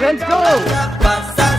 Let's go!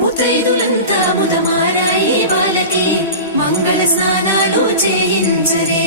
ముతైదులంతా ముదమారాయి వాళ్ళకి మంగళ స్నానాలు చేయించరే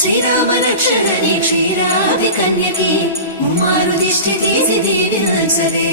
శ్రీరామ రక్షణని క్షీరావి కన్యకి ముమ్మారు దిష్టి తీసి దీవించరే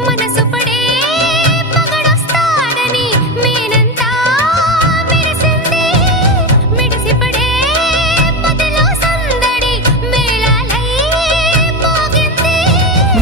మనసు పడే మగడొస్తాడని మేనంతా మెరిసింది మిడిసి పడే మదిలో సందడి మేళాలై మోగింది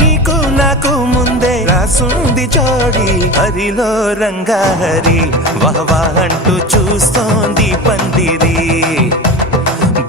నీకు నాకు ముందే రాసుంది జోడి హరిలో రంగాహరి వహవా అంటూ చూస్తోంది పందిరి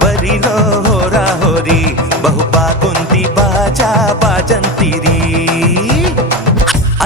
బరిలో హోరా హోరి బహు బాగుంది బాజా బాజంతిరి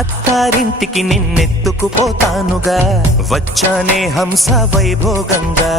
అత్తారింటికి నిన్నెత్తుకుపోతానుగా వచ్చానే హంస వైభోగంగా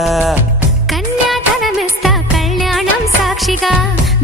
కన్యాధనమిస్తా కళ్యాణం సాక్షిగా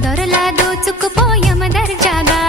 దొరలా దోచుకుపోయమ దర్జాగా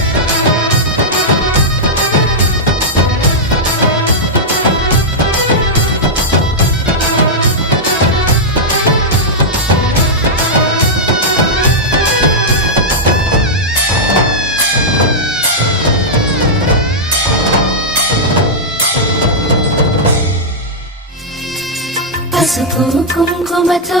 పసుపు కుంకుమతో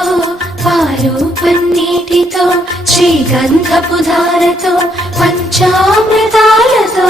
పాలు పన్నీటితో శ్రీగంధపు ధారతో పంచామృతాలతో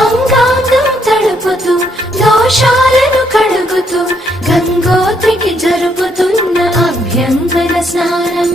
అంగాంగం తడుపుతూ దోషాలను కడుగుతూ గంగోత్రికి జరుపుతున్న అభ్యంగన స్నానం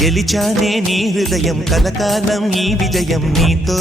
గెలిచానే నీ హృదయం కలకాలం ఈ విజయం నీతో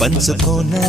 పంచుకోనా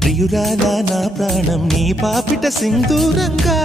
ప్రియురాలా నా ప్రాణం నీ పాపిట సింధూరంగా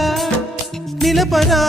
నిలపనా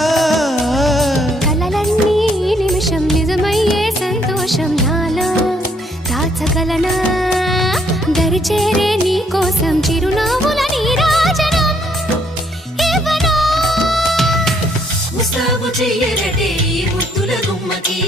కలలన్నీ నిమిషం నిజమయ్యే సంతోషం నాలో దాచగలనా దరిచేరే నీ కోసం చిరునవ్వుల నీరాజనం ఇవ్వనా ముస్తాబు చెయ్యరటే ఈ ముద్దుల గుమ్మకి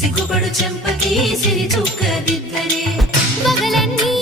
సిగ్గుపడు చెంపకి సిరి చుక్కదిద్దరే మగలన్నీ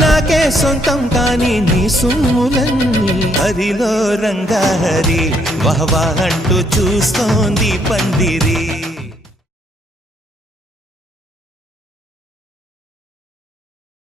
నాకే సొంతం కాని నీ సుమ్ములన్నీ హరిలో రంగాహరి వహవా అంటూ చూస్తోంది పందిరి